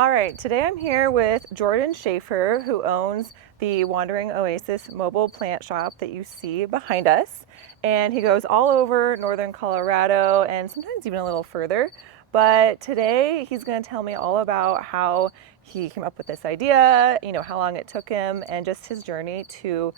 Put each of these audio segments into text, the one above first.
All right, today I'm here with Jordan Schafer, who owns the Wandering Oasis mobile plant shop that you see behind us. And he goes all over northern Colorado and sometimes even a little further. But today he's going to tell me all about how he came up with this idea, how long it took him, and just his journey to,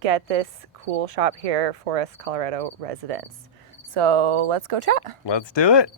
get this cool shop here for us Colorado residents. So let's go chat. Let's do it.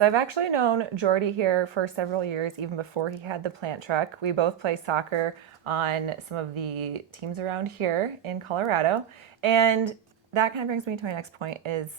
I've actually known Jordy here for several years, even before he had the plant truck. We both play soccer on some of the teams around here in Colorado. And that kind of brings me to my next point is,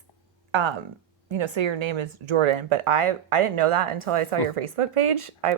so your name is Jordan, but I didn't know that until I saw your Facebook page. I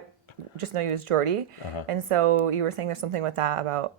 just know you as Jordy. And so you were saying there's something with that about,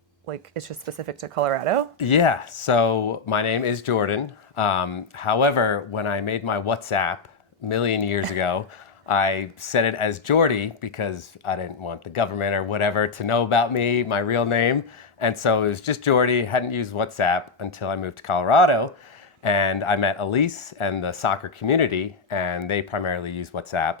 it's just specific to Colorado? Yeah, so my name is Jordan. However, when I made my WhatsApp million years ago, I set it as Jordy because I didn't want the government or whatever to know about me, my real name. And so it was just Jordy, hadn't used WhatsApp until I moved to Colorado. And I met Elise and the soccer community, and they primarily use WhatsApp.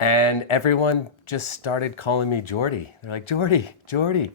And everyone just started calling me Jordy. They're like, Jordy, Jordy.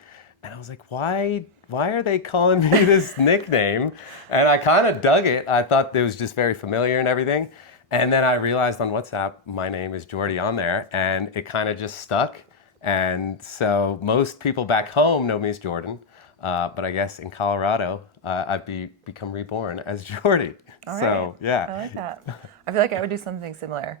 And I was like, why are they calling me this nickname? And I kind of dug it. I thought it was just very familiar and everything. And then I realized on WhatsApp, my name is Jordy on there, and it kind of just stuck. And so most people back home know me as Jordan, but I guess in Colorado, I've become reborn as Jordy. All right. So, yeah. I like that. I feel like I would do something similar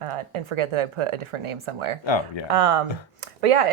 and forget that I put a different name somewhere. Oh, yeah. But yeah,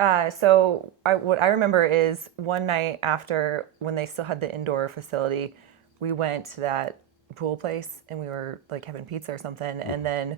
and so what I remember is one night after when they still had the indoor facility, we went to that pool place and we were like having pizza or something, and then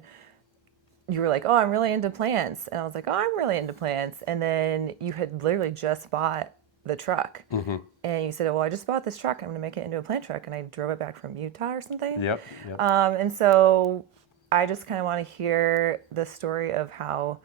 you were like, oh, I'm really into plants, and I was like, oh, I'm really into plants, and then you had literally just bought the truck, and you said, well, I just bought this truck, I'm gonna make it into a plant truck, and I drove it back from Utah or something. Yep. And so I just kind of want to hear the story of how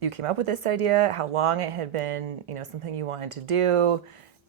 you came up with this idea, how long it had been, something you wanted to do,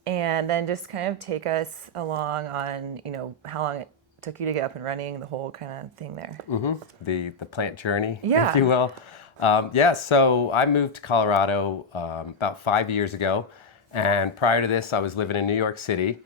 and then just kind of take us along on, how long it took you to get up and running, the whole kind of thing there. The plant journey, Yeah. if you will. So I moved to Colorado about 5 years ago. And prior to this, I was living in New York City.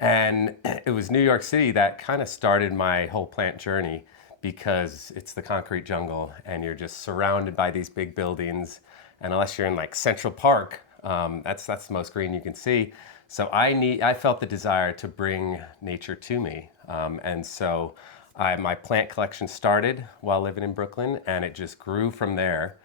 And it was New York City that kind of started my whole plant journey because it's the concrete jungle and you're just surrounded by these big buildings. And unless you're in like Central Park, that's the most green you can see. So I felt the desire to bring nature to me. And so my plant collection started while living in Brooklyn, and it just grew from there.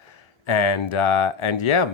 And yeah,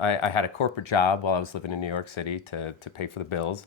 I had a corporate job while I was living in New York City to pay for the bills.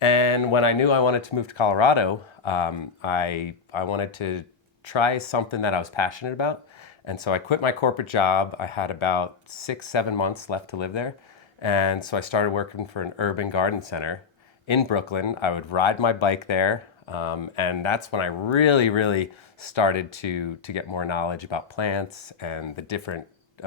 And when I knew I wanted to move to Colorado, I wanted to try something that I was passionate about. And so I quit my corporate job. I had about 6-7 months left to live there. And so I started working for an urban garden center in Brooklyn. I would ride my bike there. And that's when I really started to get more knowledge about plants and the different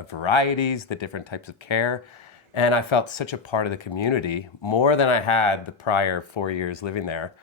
varieties, the different types of care. And I felt such a part of the community, more than I had the prior 4 years living there,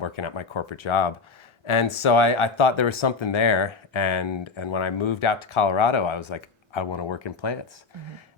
working at my corporate job. And so I thought there was something there. And when I moved out to Colorado, I was like, I want to work in plants.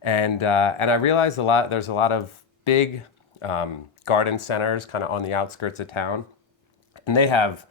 And I realized there's a lot of big garden centers kind of on the outskirts of town. And they have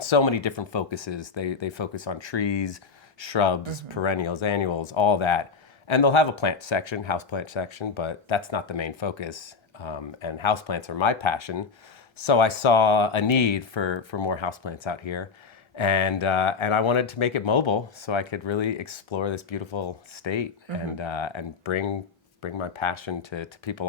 so many different focuses. They focus on trees, shrubs, perennials, annuals, all that. And they'll have a plant section, houseplant section, but that's not the main focus. And houseplants are my passion. So I saw a need for more houseplants out here. And I wanted to make it mobile so I could really explore this beautiful state and bring my passion to people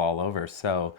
all over. So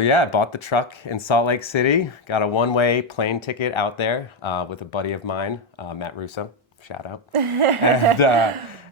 yeah, I bought the truck in Salt Lake City, got a one-way plane ticket out there with a buddy of mine, Matt Russo, shout out.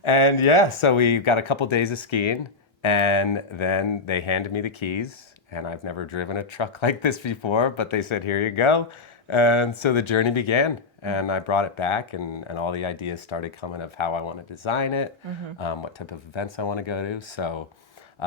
And yeah, so we got a couple days of skiing, and then they handed me the keys, and I've never driven a truck like this before, but they said, here you go. And so the journey began, and I brought it back, and all the ideas started coming of how I want to design it, what type of events I want to go to. So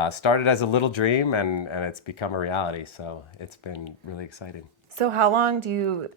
started as a little dream, and it's become a reality. So it's been really exciting. So how long do you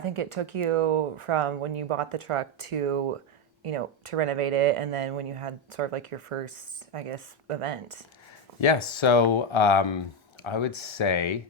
think it took you from when you bought the truck to, to renovate it, and then when you had sort of like your first, I guess, event. Yeah, so I would say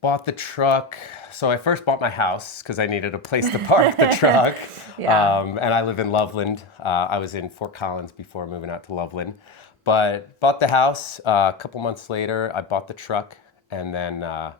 bought the truck. So I first bought my house because I needed a place to park the truck. Yeah. And I live in Loveland. I was in Fort Collins before moving out to Loveland. But bought the house. A couple months later, I bought the truck. And then, I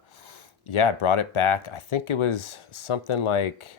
brought it back. I think it was something like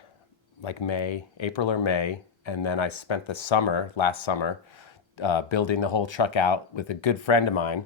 May, April or May. And then I spent the summer, last summer, building the whole truck out with a good friend of mine.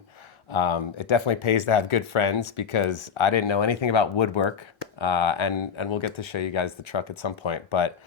It definitely pays to have good friends because I didn't know anything about woodwork, and we'll get to show you guys the truck at some point. But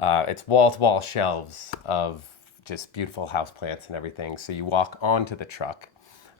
it's wall-to-wall shelves of just beautiful houseplants and everything. So you walk onto the truck,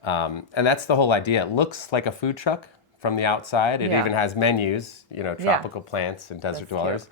and that's the whole idea. It looks like a food truck from the outside. It Yeah. even has menus, tropical plants and desert That's dwellers.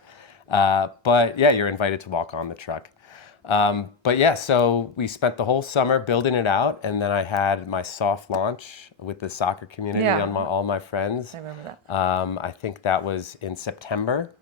But yeah, you're invited to walk on the truck. So we spent the whole summer building it out, and then I had my soft launch with the soccer community Yeah. on all my friends. I remember that. I think that was in September,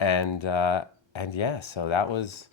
and so that was,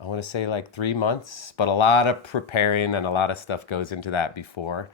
I want to say like 3 months, but a lot of preparing and a lot of stuff goes into that before.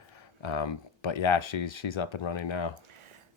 But yeah, she's up and running now.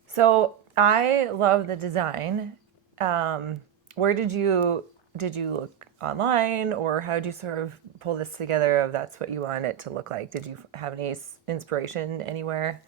So I love the design. Where did you look online, or how did you sort of pull this together of that's what you want it to look like? Did you have any inspiration anywhere?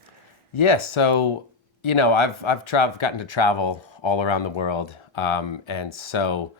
Yeah, so I've gotten to travel all around the world, and so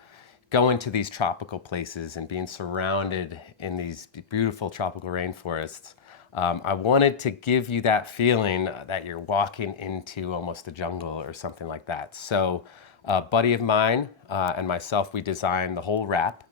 going to these tropical places and being surrounded in these beautiful tropical rainforests, I wanted to give you that feeling that you're walking into almost a jungle or something like that. So a buddy of mine and myself, we designed the whole wrap,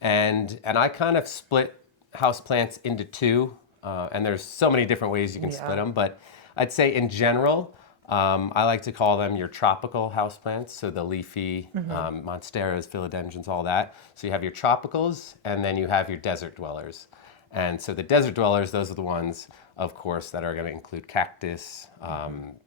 and I kind of split houseplants into two, and there's so many different ways you can split them, but I'd say in general, I like to call them your tropical houseplants, so the leafy monsteras, philodendrons, all that. So you have your tropicals, and then you have your desert dwellers. And so the desert dwellers, those are the ones, of course, that are going to include cactus,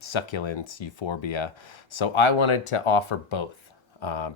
succulents, euphorbia. So I wanted to offer both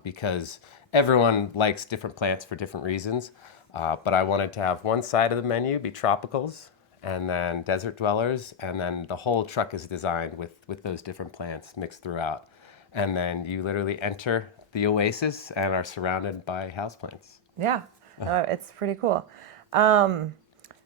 because everyone likes different plants for different reasons. But I wanted to have one side of the menu be tropicals, and then desert dwellers, and then the whole truck is designed with those different plants mixed throughout. And then you literally enter the oasis and are surrounded by houseplants. Yeah, it's pretty cool.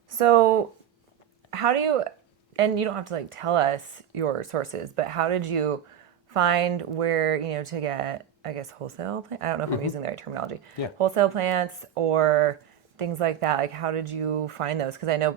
So how do you, and you don't have to like tell us your sources, but how did you find where, to get, I guess, wholesale plants? I don't know if I'm using the right terminology. Yeah. Wholesale plants or things like that. Like, how did you find those? Because I know,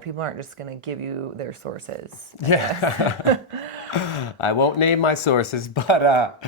people aren't just going to give you their sources. Yeah. I won't name my sources, but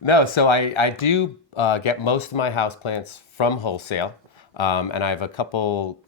no, so I do get most of my houseplants from wholesale. And I have a couple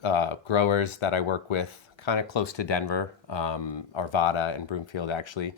growers that I work with kind of close to Denver, Arvada and Broomfield actually.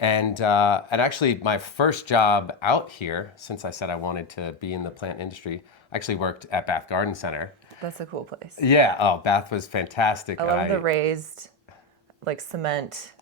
And actually my first job out here, since I said I wanted to be in the plant industry, I actually worked at Bath Garden Center. That's a cool place. Yeah, Bath was fantastic. I love the raised, like cement,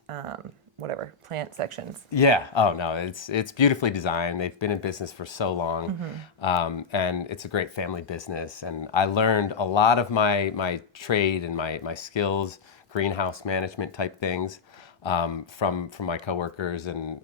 plant sections. Yeah. Oh no, it's beautifully designed. They've been in business for so long, and it's a great family business. And I learned a lot of my trade and my skills, greenhouse management type things, from my coworkers and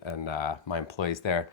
my employees there.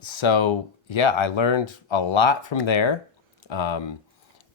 So yeah, I learned a lot from there.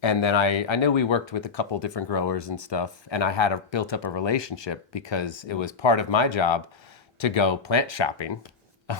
And then I knew we worked with a couple different growers and stuff, and I had built up a relationship because it was part of my job to go plant shopping,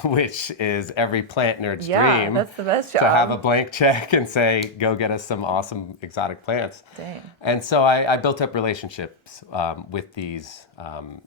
which is every plant nerd's dream. Yeah, that's the best job. To have a blank check and say, go get us some awesome exotic plants. Dang. And so I built up relationships with these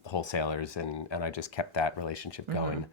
wholesalers, and I just kept that relationship going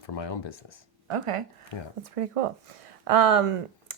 for my own business. Okay. Yeah. That's pretty cool.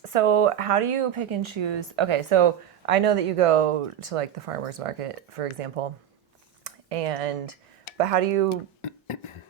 So how do you pick and choose? Okay, so I know that you go to like the farmer's market, for example, but how do you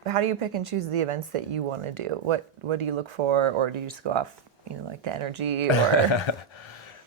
pick and choose the events that you want to do? What do you look for, or do you just go off, like the energy or?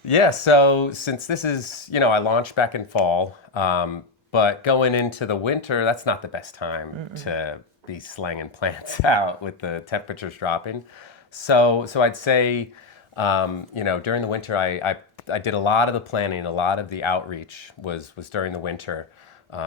Yeah, so since this is, I launched back in fall, but going into the winter, that's not the best time to be slanging plants out with the temperatures dropping. So I'd say During the winter, I did a lot of the planning, a lot of the outreach was during the winter,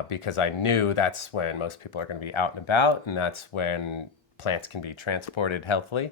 because I knew that's when most people are going to be out and about, and that's when plants can be transported healthily.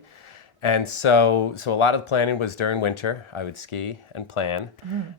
And so a lot of the planning was during winter. I would ski and plan,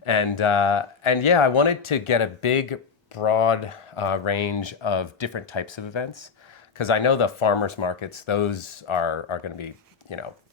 and yeah, I wanted to get a big, broad range of different types of events, because I know the farmers markets; those are going to be,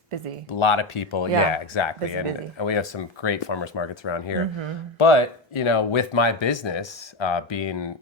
Busy. a lot of people. Yeah, exactly. Busy, busy. And we have some great farmers markets around here. But with my business being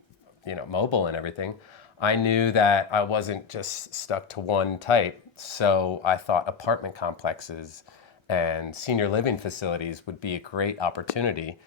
mobile and everything, I knew that I wasn't just stuck to one type. So I thought apartment complexes and senior living facilities would be a great opportunity.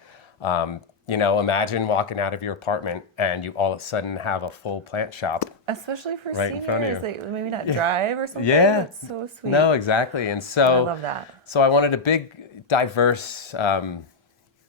Imagine walking out of your apartment and you all of a sudden have a full plant shop. Especially for right in front of seniors, you. they maybe not drive or something. Yeah. That's so sweet. No, exactly. And so I love that. So I wanted a big, diverse,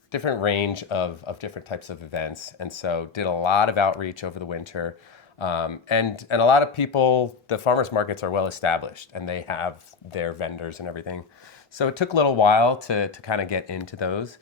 different range of different types of events. And so did a lot of outreach over the winter. And a lot of people, the farmers markets are well established and they have their vendors and everything. So it took a little while to kind of get into those.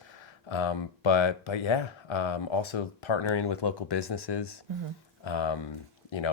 But yeah, also partnering with local businesses,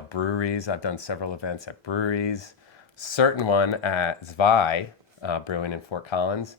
breweries. I've done several events at breweries. Certain one at Zwei Brewing in Fort Collins.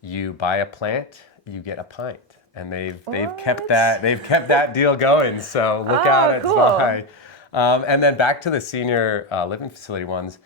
You buy a plant, you get a pint, and they've kept that deal going. So look out at cool. Zwei. And then back to the senior living facility ones.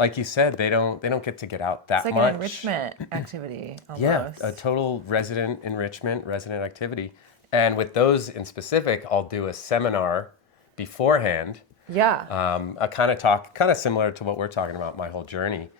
Like you said, they don't get to get out that much. It's like an enrichment activity almost. Yeah, a total resident enrichment, resident activity. And with those in specific, I'll do a seminar beforehand. Yeah. A kind of talk, kind of similar to what we're talking about, my whole journey.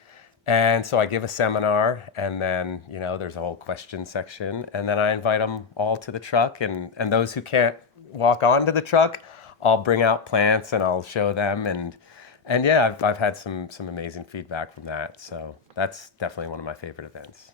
And so I give a seminar, and then, there's a whole question section, and then I invite them all to the truck, and those who can't walk onto the truck, I'll bring out plants and I'll show them, and yeah, I've had some amazing feedback from that. So that's definitely one of my favorite events.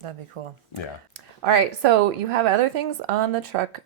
That'd be cool. Yeah. All right, so you have other things on the truck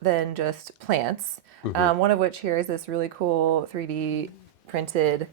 than just plants. One of which here is this really cool 3D printed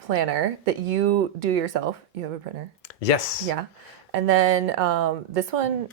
planner that you do yourself. You have a printer. Yes. Yeah. And then this one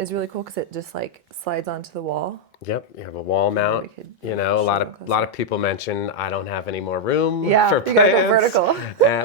is really cool because it just like slides onto the wall. Yep, you have a wall mount. A lot of people mention I don't have any more room for plants. You gotta go vertical.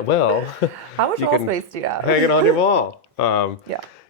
Well, how much wall space do you have? Hang it on your wall.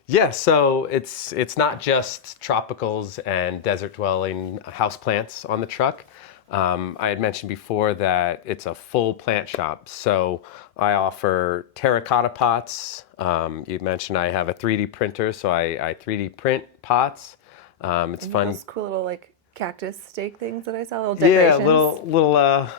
Yeah, so it's not just tropicals and desert dwelling houseplants on the truck. I had mentioned before that it's a full plant shop. So I offer terracotta pots. You mentioned I have a 3D printer, so I 3D print pots. It's fun. Those cool little like cactus stake things that I saw, little decorations. Yeah,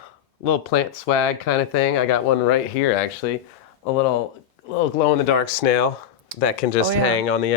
little plant swag kind of thing. I got one right here actually, a little glow in the dark snail that can just hang on the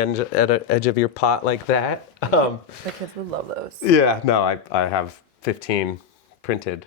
edge of your pot like that. The kids would love those. Yeah, no, I have 15 printed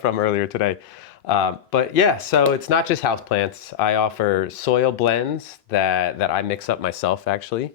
from earlier today. But yeah, so it's not just houseplants. I offer soil blends that I mix up myself actually.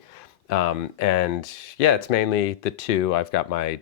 And yeah, it's mainly the two. I've got my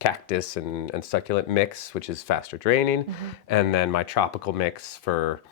cactus and succulent mix, which is faster draining, and then my tropical mix for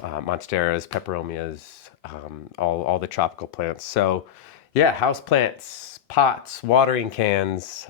monsteras, peperomias, all the tropical plants. So yeah, house plants, pots, watering cans,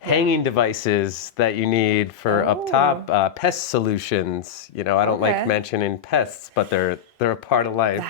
hanging devices that you need for up top, pest solutions. I don't like mentioning pests, but they're a part of life.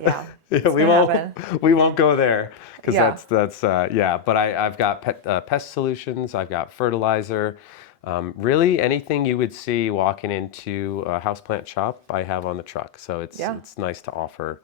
Yeah. We won't go there because that's But I've got pest solutions. I've got fertilizer. Really, anything you would see walking into a houseplant shop, I have on the truck. So it's nice to offer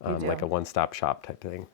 like a one-stop shop type thing.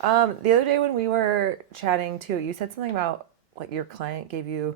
The other day when we were chatting too, you said something about like your client gave you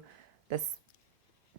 this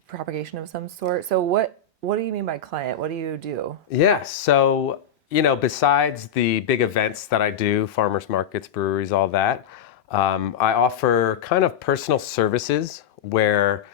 propagation of some sort. So what do you mean by client? What do you do? Yeah. So besides the big events that I do, farmers markets, breweries, all that, I offer kind of personal services where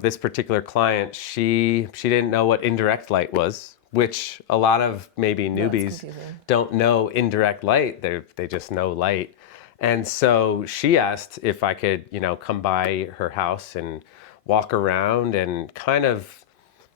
this particular client, she didn't know what indirect light was, which a lot of maybe newbies don't know indirect light. They just know light. And so she asked if I could, come by her house and walk around and kind of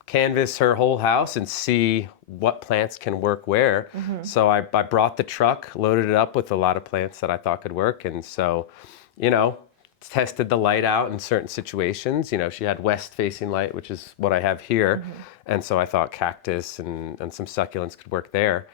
canvas her whole house and see what plants can work where. So I brought the truck, loaded it up with a lot of plants that I thought could work. And so, you know, tested the light out in certain situations. You know, she had west facing light, which is what I have here. And so I thought cactus and some succulents could work there.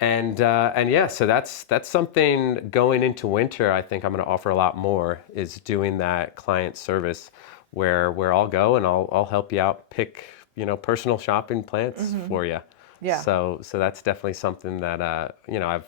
And yeah, so that's something going into winter. I think I'm going to offer a lot more, is doing that client service where I'll go and I'll help you out, pick, you know, personal shopping plants for you. Yeah. So that's definitely something that you know,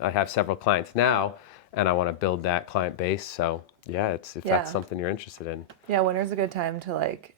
I have several clients now, and I want to build that client base. So yeah, if that's something you're interested in. Yeah, winter's a good time to, like,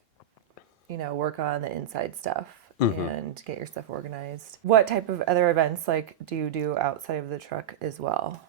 you know, work on the inside stuff and get your stuff organized. What type of other events, like, do you do outside of the truck as well?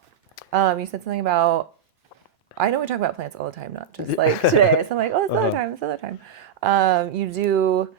You said something about, I know we talk about plants all the time, not just like today. So I'm like, oh, it's another time, it's another time. You do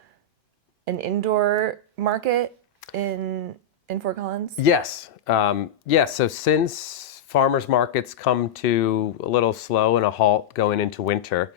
an indoor market in Fort Collins? Yes. Yeah, so since farmers markets come to a little slow and a halt going into winter,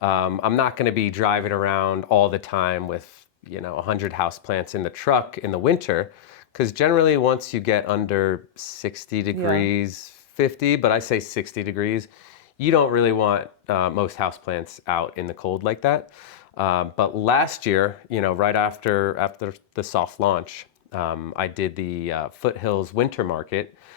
I'm not going to be driving around all the time with, you know, 100 houseplants in the truck in the winter, because generally once you get under 60 degrees, 50, but I say 60 degrees, you don't really want most houseplants out in the cold like that. But last year, you know, right after the soft launch, I did the Foothills Winter Market.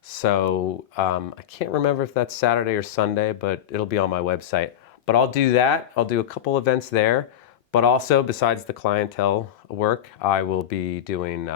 So I can't remember if that's Saturday or Sunday, but it'll be on my website. But I'll do that. I'll do a couple events there. But also, besides the clientele work, I will be doing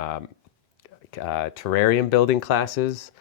terrarium building classes,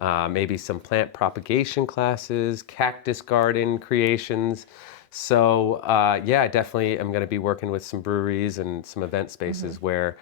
maybe some plant propagation classes, cactus garden creations. So yeah, I definitely am going to be working with some breweries and some event spaces where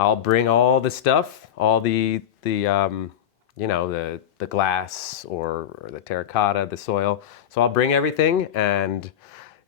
I'll bring all the stuff, all the you know, the glass or the terracotta, the soil. So I'll bring everything, and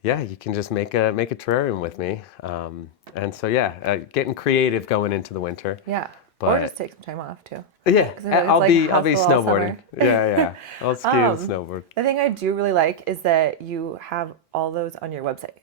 yeah, you can just make a terrarium with me. And so yeah, getting creative going into the winter. Yeah. But, or just take some time off too. Yeah, I'll be snowboarding. Summer. Yeah. I'll ski and snowboard. The thing I do really like is that you have all those on your website,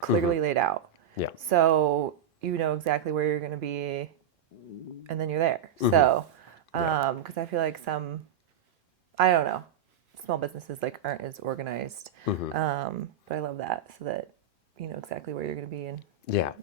clearly laid out. Yeah. So you know exactly where you're going to be, and then you're there. So, because I feel like some, I don't know, small businesses like aren't as organized. But I love that, so that you know exactly where you're going to be, and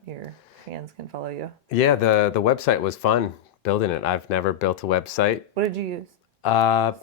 your fans can follow you. Yeah, the website was fun building it. I've never built a website. What did you use?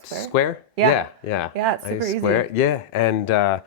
Square? Yeah, it's super easy. Square. Yeah, and I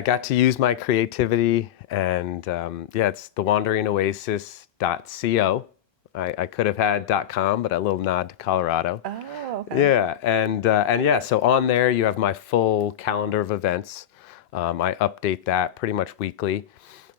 got to use my creativity, and yeah, it's the wanderingoasis.co. I could have had .com, but a little nod to Colorado. Oh, okay. Yeah, and yeah, so on there you have my full calendar of events. I update that pretty much weekly.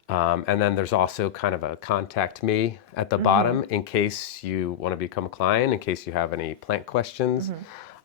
And then there's also kind of a contact me at the bottom in case you want to become a client, in case you have any plant questions,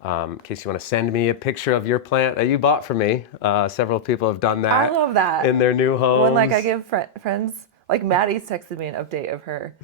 in case you want to send me a picture of your plant that you bought from me. Several people have done that. I love that. In their new homes. When like I give friends, like Maddie's texted me an update of her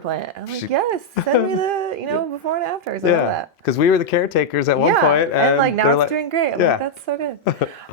plant. I'm like, yes, send me the, you know, before and after. So I love that. Because we were the caretakers at one point. And like now it's doing great. I'm like, that's so good.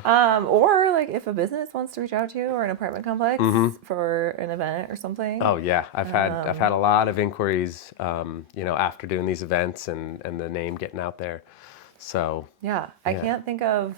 Or like if a business wants to reach out to you, or an apartment complex for an event or something. Oh yeah, I've had a lot of inquiries, you know, after doing these events and the name getting out there. So yeah, I don't think I've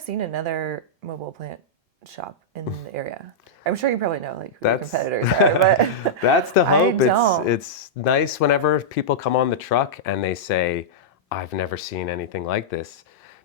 seen another mobile plant shop in the area. I'm sure you probably know like who your competitors are, but that's the hope. I don't. It's nice whenever people come on the truck and they say, I've never seen anything like this,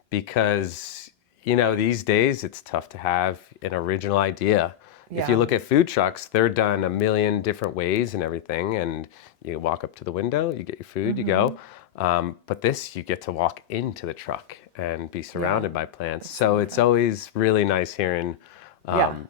because you know, these days it's tough to have an original idea. If you look at food trucks, they're done a million different ways and everything, and you walk up to the window, you get your food, you go. But this, you get to walk into the truck and be surrounded by plants. So it's always really nice hearing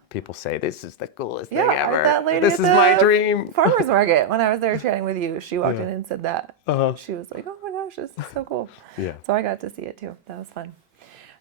people say, this is the coolest thing ever. That lady this is my dream. Farmers market, when I was there chatting with you, she walked in and said that. She was like, oh my gosh, this is so cool. So I got to see it too. That was fun.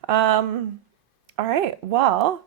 All right. Well,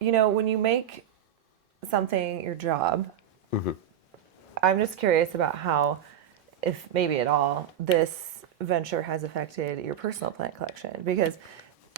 you know, when you make something your job, I'm just curious about how, if maybe at all, this venture has affected your personal plant collection, because,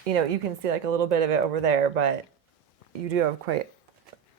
you know, you can see like a little bit of it over there, but you do have quite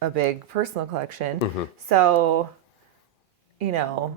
a big personal collection. Mm-hmm. So, you know,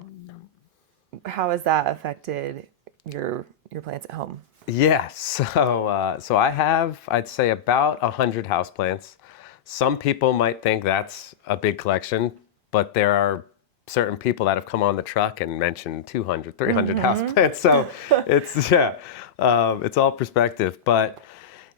how has that affected your plants at home? Yeah, so I have, I'd say, about 100 houseplants. Some people might think that's a big collection, but there are certain people that have come on the truck and mentioned 200, 300 houseplants. So it's, yeah, it's all perspective. But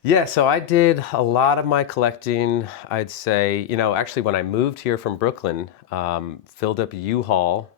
yeah, so I did a lot of my collecting, I'd say, actually when I moved here from Brooklyn, filled up a U-Haul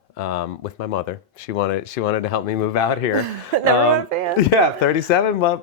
with my mother. She wanted to help me move out here. Never been a fan. Yeah, 37,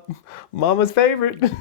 mama's favorite.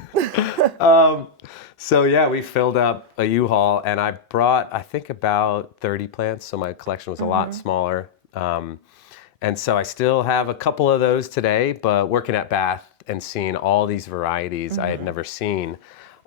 So yeah, we filled up a U-Haul and I brought, I think, about 30 plants. So my collection was a lot smaller. And so I still have a couple of those today, but working at Bath and seeing all these varieties I had never seen.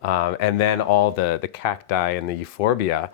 And then all the cacti and the euphorbia,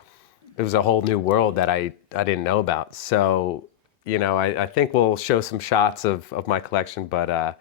it was a whole new world that I didn't know about. So, I think we'll show some shots of my collection, but,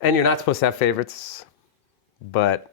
and you're not supposed to have favorites, but,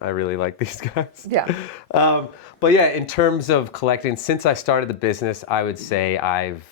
I really like these guys. Yeah. But yeah, in terms of collecting, since I started the business, I would say I've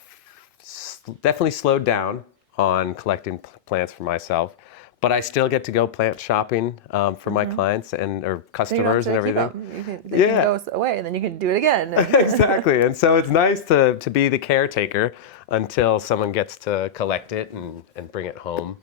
definitely slowed down on collecting plants for myself, but I still get to go plant shopping for my clients or customers and everything. They can go away and then you can do it again. Exactly. And so it's nice to be the caretaker until someone gets to collect it and bring it home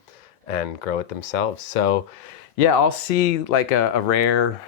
and grow it themselves. So yeah, I'll see like a rare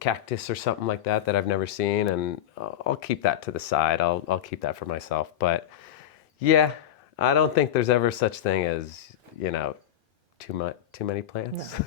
cactus or something like that I've never seen, and I'll keep that to the side. I'll keep that for myself. But yeah, I don't think there's ever such thing as, too many plants. No.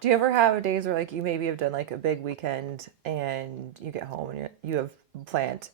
Do you ever have days where like you maybe have done like a big weekend and you get home and you have plant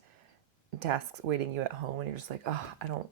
tasks waiting you at home and you're just like, oh, I don't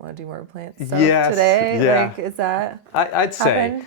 want to do more plant stuff today? Yeah. Like, is that I'd say, happened?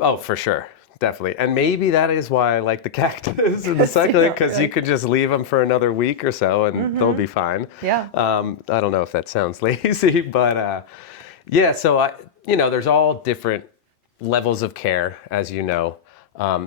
oh, for sure. Definitely. And maybe that is why I like the cactus and the succulent, because you could just leave them for another week or so and they'll be fine. Yeah. I don't know if that sounds lazy, but yeah, so there's all different levels of care, as you know.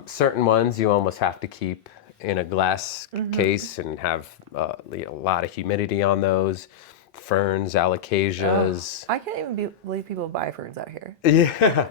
Certain ones you almost have to keep in a glass case and have a lot of humidity on those. Ferns, alocasias. I can't even believe people buy ferns out here. Yeah.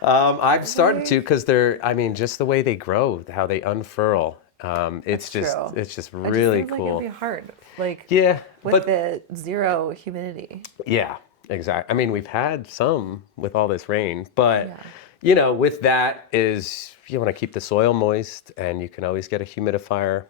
I've started to, because just the way they grow, how they unfurl. It's just really It just seems cool. like it'd be hard. Like, Yeah, with the zero humidity. yeah, exactly. We've had some with all this rain, but with that is you want to keep the soil moist, and you can always get a humidifier.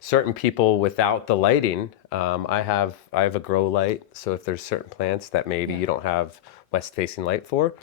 Certain people without the lighting, I have a grow light, so if there's certain plants that maybe you don't have west-facing light for,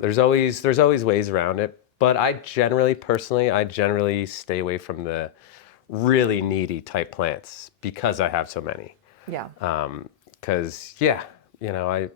there's always ways around it. But I generally stay away from the really needy type plants because I have so many. Yeah. Because I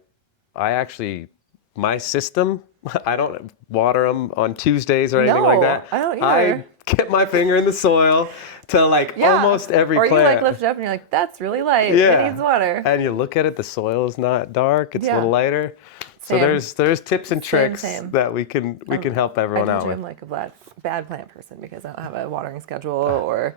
actually, my system, I don't water them on Tuesdays or anything like that. I don't either. I get my finger in the soil to almost every or plant. Or you lift it up and you're like, that's really light. Yeah. It needs water. And you look at it, the soil is not dark. It's a little lighter. So there's tips and tricks that we can help everyone out with. I'm like a bad plant person because I don't have a watering schedule or,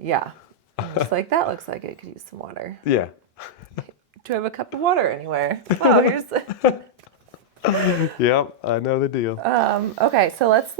I'm just like, that looks like it could use some water. Yeah. Do I have a cup of water anywhere? Oh, here's. Yep, I know the deal. Okay, so let's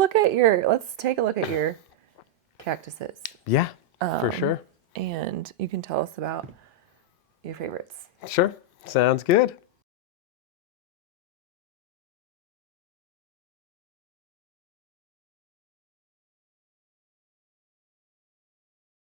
take a look at your cactuses. Yeah, for sure. And you can tell us about your favorites. Sure, sounds good.